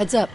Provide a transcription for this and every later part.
Heads up.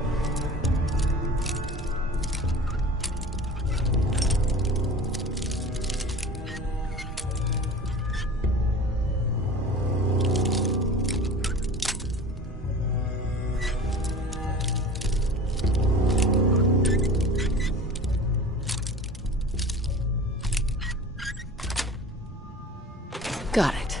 Got it.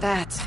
That's it.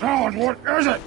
Sound, what is it?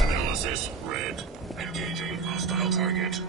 Analysis red. Engaging hostile target.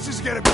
This is gonna be...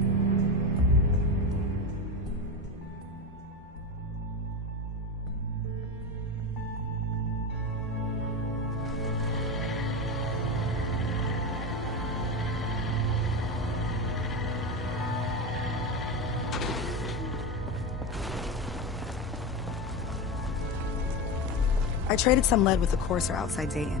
I traded some lead with the courser outside Dayton.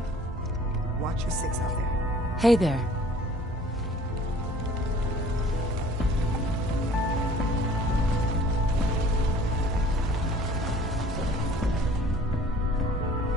Watch your 6 out there. Hey there.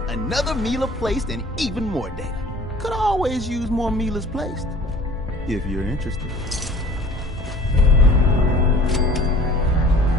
Another Mila placed and even more data. Could always use more Milas placed, if you're interested.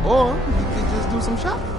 Or you could just do some shopping.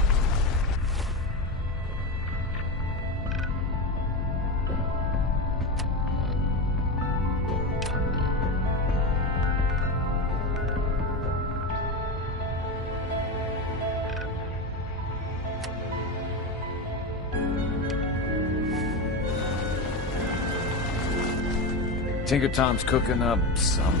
Tinker Tom's cooking up something.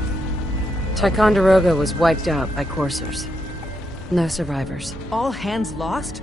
Ticonderoga was wiped out by coursers. No survivors. All hands lost?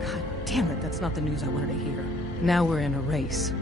God damn it, that's not the news I wanted to hear. Now we're in a race.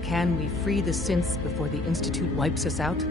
Can we free the synths before the Institute wipes us out?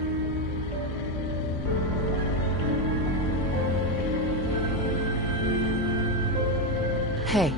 Hey,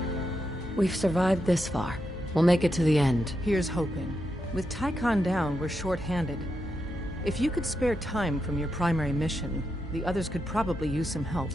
we've survived this far. We'll make it to the end. Here's hoping. With Tycon down, we're short-handed. If you could spare time from your primary mission, the others could probably use some help.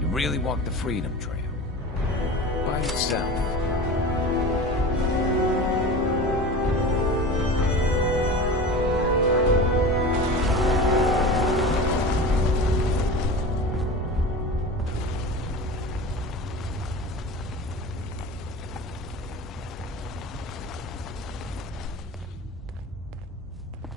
You really walk the Freedom Trail. By yourself.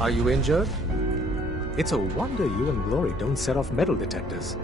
Are you injured? It's a wonder you and Glory don't set off metal detectors.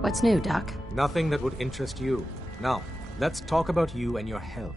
What's new, Doc? Nothing that would interest you. Now, let's talk about you and your health.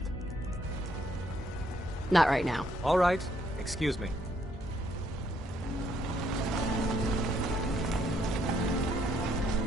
Not right now. All right, excuse me.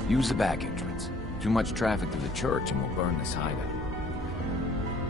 Use the back entrance. Too much traffic through the church and we'll burn this hideout.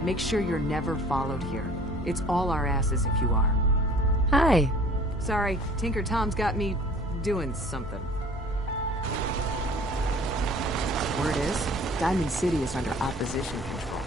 Make sure you're never followed here. It's all our asses if you are. Hi. Sorry, Tinker Tom's got me doing something. Word is, Diamond City is under opposition control.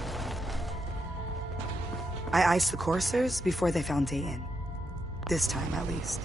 I iced the coursers before they found Dayton. This time, at least.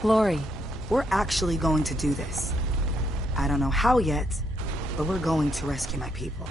Glory. We're actually going to do this. I don't know how yet, but we're going to rescue my people.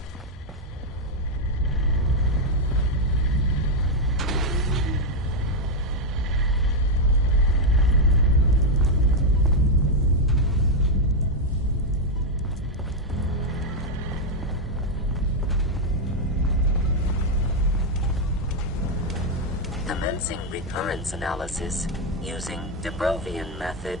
Commencing recurrence analysis using Dubrovian method.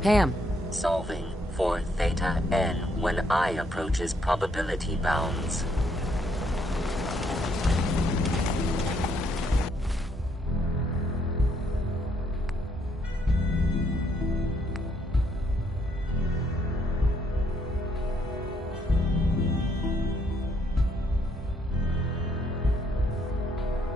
Pam. Solving for theta n when I approaches probability bounds.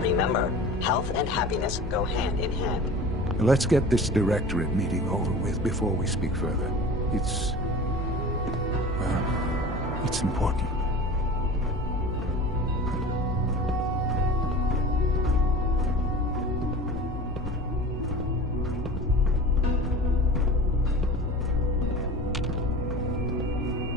Remember, health and happiness go hand in hand. Let's get this directorate meeting over with before we speak further. It's important.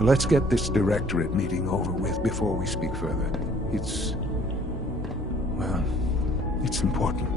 Let's get this directorate meeting over with before we speak further. It's important.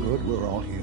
Good, we're all here.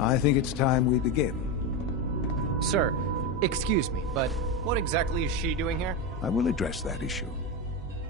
I think it's time we begin. Sir, excuse me, but what exactly is she doing here? I will address that issue.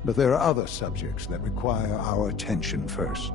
But there are other subjects that require our attention first.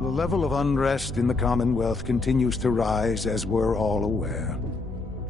The level of unrest in the Commonwealth continues to rise, as we're all aware.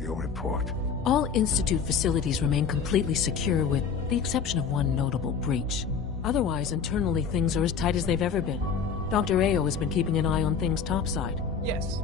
Your report. All Institute facilities remain completely secure with the exception of one notable breach. Otherwise, internally things are as tight as they've ever been. Dr. Ayo has been keeping an eye on things topside. Yes,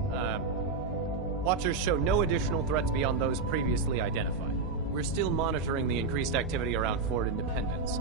Watchers show no additional threats beyond those previously identified. We're still monitoring the increased activity around Fort Independence,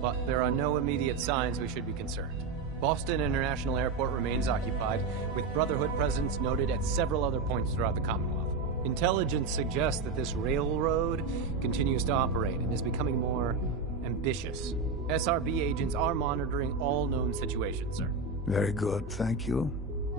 but there are no immediate signs we should be concerned. Boston International Airport remains occupied, with Brotherhood presence noted at several other points throughout the Commonwealth. Intelligence suggests that this railroad continues to operate and is becoming more ambitious. SRB agents are monitoring all known situations, sir. Very good, thank you.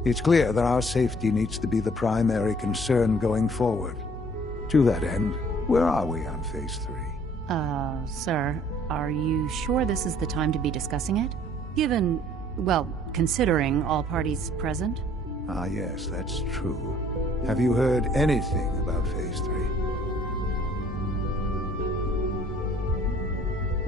It's clear that our safety needs to be the primary concern going forward. To that end, where are we on Phase 3? Sir, are you sure this is the time to be discussing it? Given, well, considering all parties present? Ah, yes, that's true. Have you heard anything about Phase 3?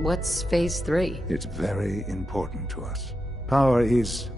What's Phase 3? It's very important to us. Power is,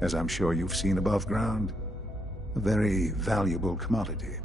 as I'm sure you've seen above ground, a very valuable commodity.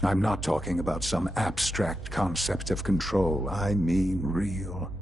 I'm not talking about some abstract concept of control. I mean real,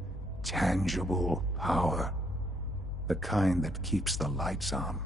tangible power. The kind that keeps the lights on.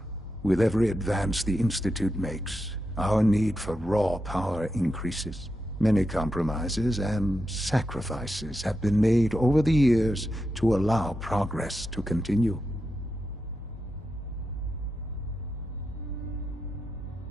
With every advance the Institute makes, our need for raw power increases. Many compromises and sacrifices have been made over the years to allow progress to continue.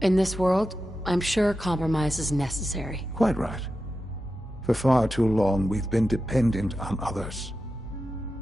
In this world, I'm sure compromise is necessary. Quite right. For far too long, we've been dependent on others.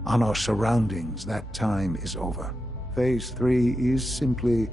On our surroundings. That time is over. Phase 3 is simply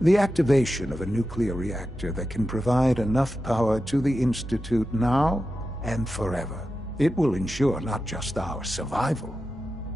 the activation of a nuclear reactor that can provide enough power to the Institute now and forever. It will ensure not just our survival,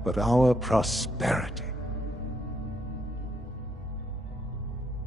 but our prosperity.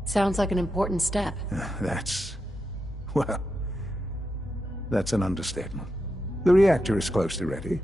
Sounds like an important step. That's an understatement. The reactor is close to ready,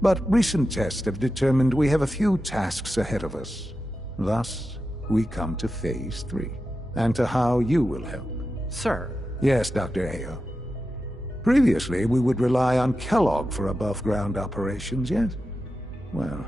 but recent tests have determined we have a few tasks ahead of us. Thus, we come to Phase 3, and to how you will help. Sir. Yes, Dr. Ayo. Previously, we would rely on Kellogg for above-ground operations, yes? Well,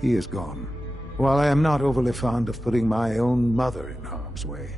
he is gone. While I am not overly fond of putting my own mother in harm's way,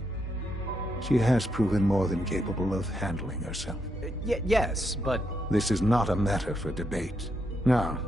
she has proven more than capable of handling herself. Yes, but... This is not a matter for debate. Now,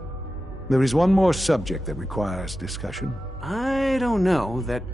there is one more subject that requires discussion. I don't know that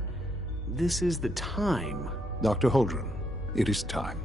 this is the time. Dr. Holdren, it is time.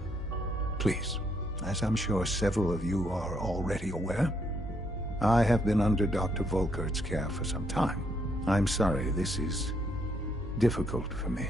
Please, as I'm sure several of you are already aware, I have been under Dr. Volkert's care for some time. I'm sorry, this is difficult for me.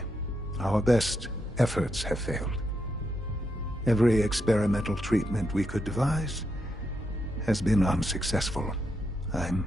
Our best efforts have failed. Every experimental treatment we could devise has been unsuccessful. I'm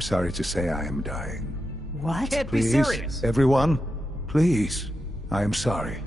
sorry to say I am dying. What? Can't Please, be serious. everyone, please. I am sorry.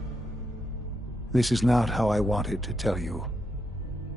This is not how I wanted to tell you,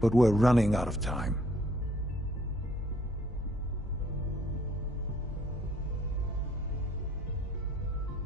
but we're running out of time.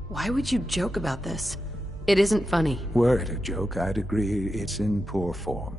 Why would you joke about this? It isn't funny. Were it a joke, I'd agree it's in poor form.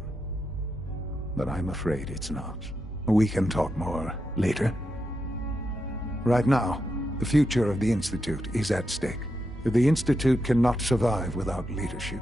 But I'm afraid it's not. We can talk more later. Right now, the future of the Institute is at stake. The Institute cannot survive without leadership.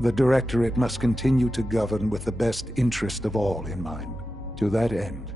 The Directorate must continue to govern with the best interest of all in mind. To that end,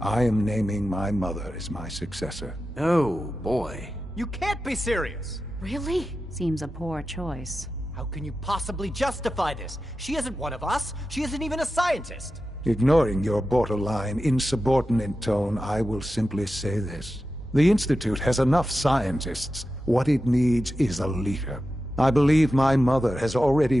I am naming my mother as my successor. Oh, boy. You can't be serious! Really? Seems a poor choice. How can you possibly justify this? She isn't one of us. She isn't even a scientist. Ignoring your borderline, insubordinate tone, I will simply say this. The Institute has enough scientists. What it needs is a leader. I believe my mother has already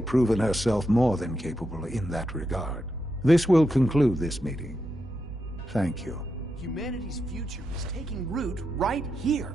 proven herself more than capable in that regard. This will conclude this meeting. Thank you. Humanity's future is taking root right here.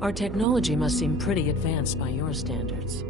Our technology must seem pretty advanced by your standards.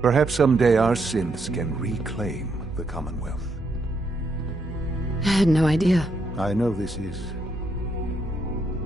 Perhaps someday our synths can reclaim the Commonwealth. I had no idea. I know this is...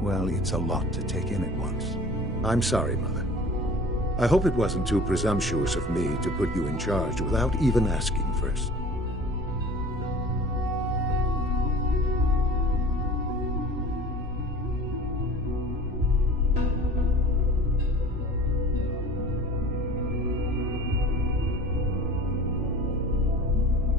well, it's a lot to take in at once. I'm sorry, Mother. I hope it wasn't too presumptuous of me to put you in charge without even asking first.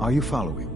Are you following?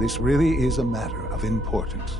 This really is a matter of importance.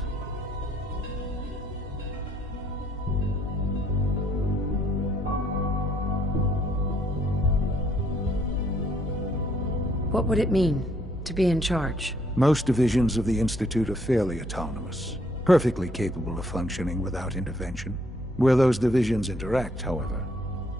What would it mean to be in charge? Most divisions of the Institute are fairly autonomous, perfectly capable of functioning without intervention. Where those divisions interact, however,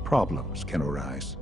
problems can arise.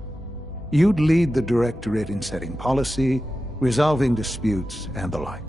You'd lead the Directorate in setting policy, resolving disputes, and the like.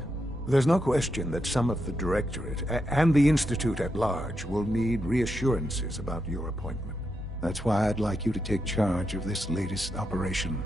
There's no question that some of the Directorate, and the Institute at large, will need reassurances about your appointment. That's why I'd like you to take charge of this latest operation.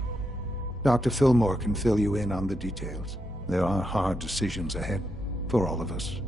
Dr. Fillmore can fill you in on the details. There are hard decisions ahead, for all of us.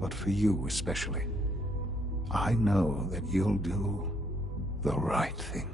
But for you especially. I know that you'll do the right thing.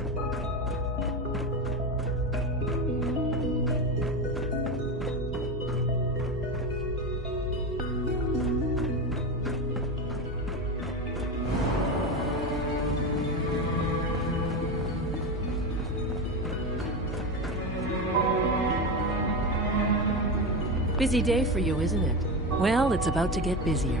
Busy day for you, isn't it? Well, it's about to get busier.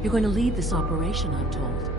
You're going to lead this operation, I'm told.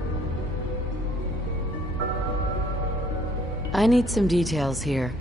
I need some details here.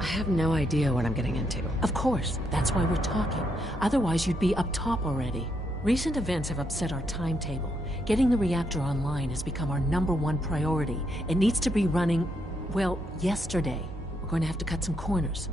I have no idea what I'm getting into. Of course, that's why we're talking. Otherwise, you'd be up top already. Recent events have upset our timetable. Getting the reactor online has become our #1 priority. It needs to be running, well, yesterday. We're going to have to cut some corners.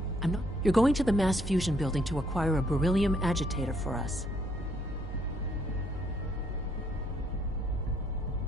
You're going to the mass fusion building to acquire a beryllium agitator for us.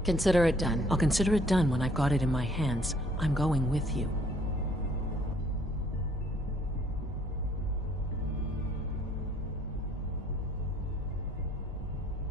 Consider it done. I'll consider it done when I've got it in my hands. I'm going with you.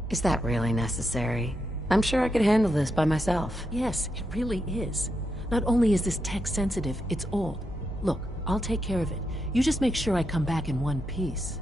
Is that really necessary? I'm sure I could handle this by myself. Yes, it really is. Not only is this tech sensitive, it's old. Look, I'll take care of it. You just make sure I come back in one piece.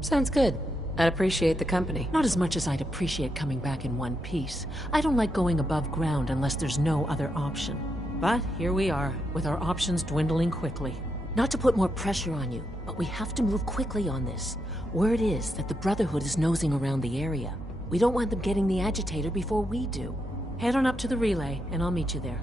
Sounds good. I'd appreciate the company. Not as much as I'd appreciate coming back in one piece. I don't like going above ground unless there's no other option. But here we are, with our options dwindling quickly. Not to put more pressure on you, but we have to move quickly on this. Word is that the Brotherhood is nosing around the area. We don't want them getting the agitator before we do. Head on up to the relay, and I'll meet you there.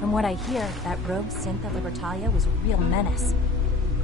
From what I hear, that rogue synth at Libertalia was a real menace.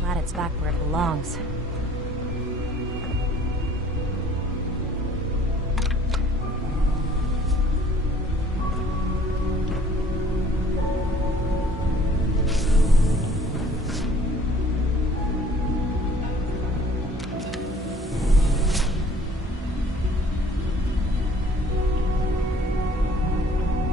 Glad it's back where it belongs.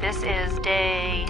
This is day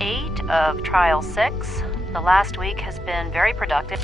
8 of Trial 6. The last week has been very productive.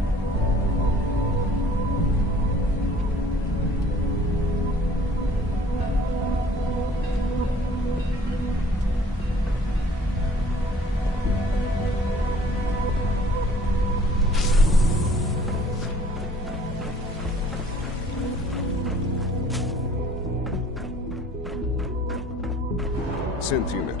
Synth unit,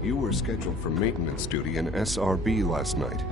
you were scheduled for maintenance duty in SRB last night.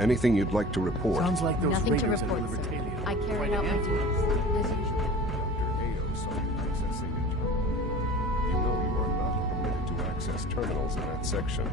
Anything you'd like to report? Sounds like those Nothing to raiders report, at sir. Libertalia. I carried out my duties, as usual. You know you are not permitted to access terminals in that section.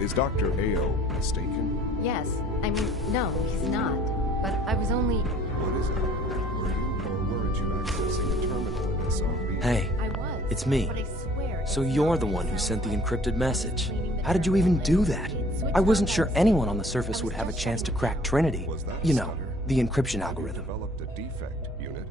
Is Dr. AO mistaken? Yes. I mean, no, he's not. But I was only... What is it? Were you or weren't you accessing a terminal in SRB? Hey, I was, it's me. but I swear... So you're the one who sent the encrypted message. How did you even do that? I wasn't sure anyone on the surface would have a chance to crack Trinity. You know, the encryption algorithm. Developed a defect, unit.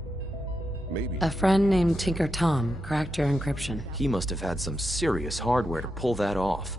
Maybe. A friend named Tinker Tom cracked your encryption. He must have had some serious hardware to pull that off.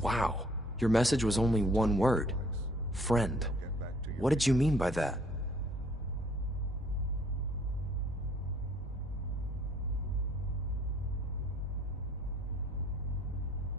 Wow, your message was only one word. Friend. What did you mean by that?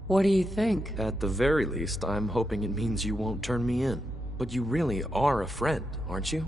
What do you think? At the very least, I'm hoping it means you won't turn me in. But you really are a friend, aren't you?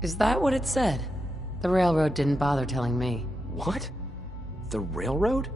Is that what it said? The railroad didn't bother telling me. What? The railroad?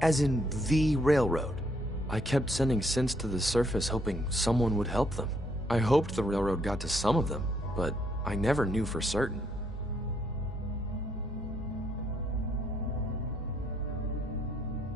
As in the railroad? I kept sending synths to the surface hoping someone would help them. I hoped the railroad got to some of them, but I never knew for certain.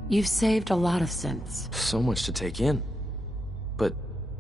You've saved a lot of synths. So much to take in. But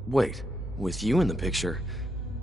wait, with you in the picture,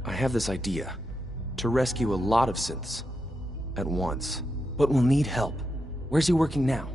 I have this idea. To rescue a lot of synths. At once. But we'll need help. Where's he working now?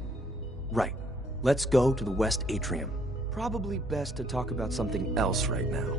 Right. Let's go to the West Atrium. Probably best to talk about something else right now.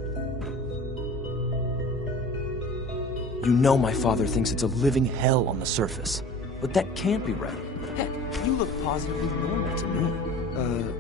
You know my father thinks it's a living hell on the surface. But that can't be right. Heck, you look positively normal to me.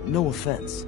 No offense.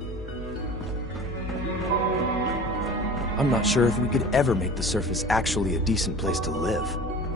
I'm not sure if we could ever make the surface actually a decent place to live.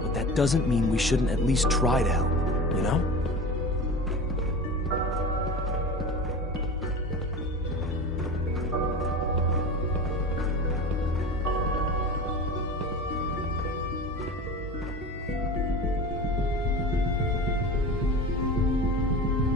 But that doesn't mean we shouldn't at least try to help, you know?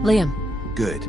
Liam. Good.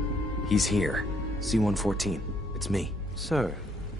He's here. C-114. It's me. Sir,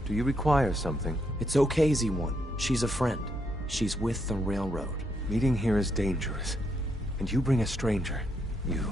do you require something? It's okay, Z-1. She's a friend. She's with the railroad. Meeting here is dangerous. And you bring a stranger. You...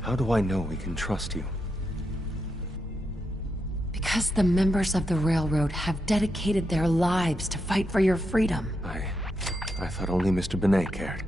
How do I know we can trust you? Because the members of the railroad have dedicated their lives to fight for your freedom. I thought only Mr. Benet cared.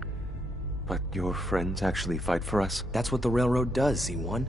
But your friends actually fight for us? That's what the railroad does, Z-1.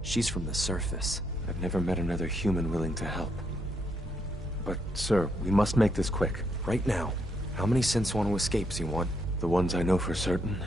She's from the surface. I've never met another human willing to help. But, sir, we must make this quick. Right now. How many synths want to escape, Z-1? The ones I know for certain?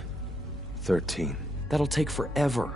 13. That'll take forever.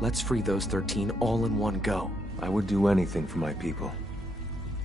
Let's free those 13 all in one go. I would do anything for my people.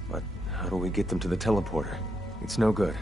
But how do we get them to the teleporter? It's no good.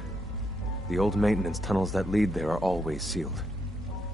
The old maintenance tunnels that lead there are always sealed.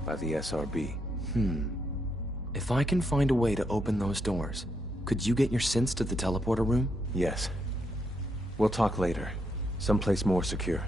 By the SRB. If I can find a way to open those doors, could you get your synths to the teleporter room? Yes. We'll talk later. Someplace more secure.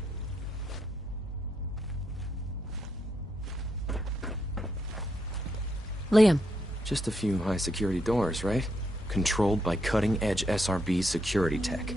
Liam. Just a few high-security doors, right? Controlled by cutting-edge SRB security tech.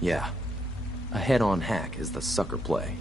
Yeah. A head-on hack is the sucker play.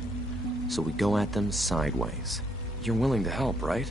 So we go at them sideways. You're willing to help, right?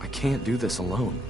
I can't do this alone.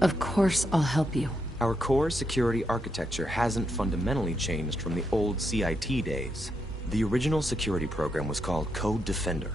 Of course I'll help you. Our core security architecture hasn't fundamentally changed from the old CIT days. The original security program was called Code Defender.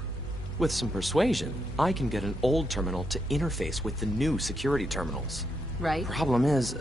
With some persuasion, I can get an old terminal to interface with the new security terminals. Right. Problem is,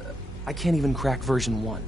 I can't even crack version 1.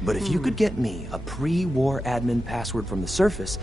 But if you could get me a pre-war admin password from the surface,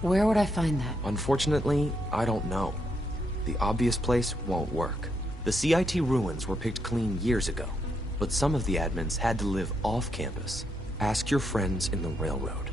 Where would I find that? Unfortunately, I don't know. The obvious place won't work. The CIT ruins were picked clean years ago, but some of the admins had to live off campus. Ask your friends in the railroad.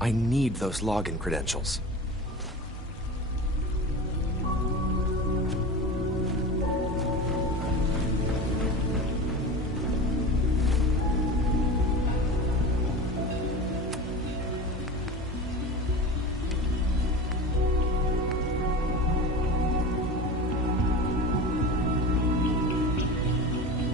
I need those login credentials.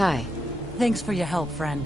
Hi. Thanks for your help, friend.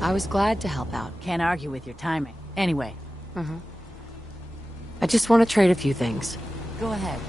I was glad to help out. Can't argue with your timing. Anyway. I just want to trade a few things. Go ahead.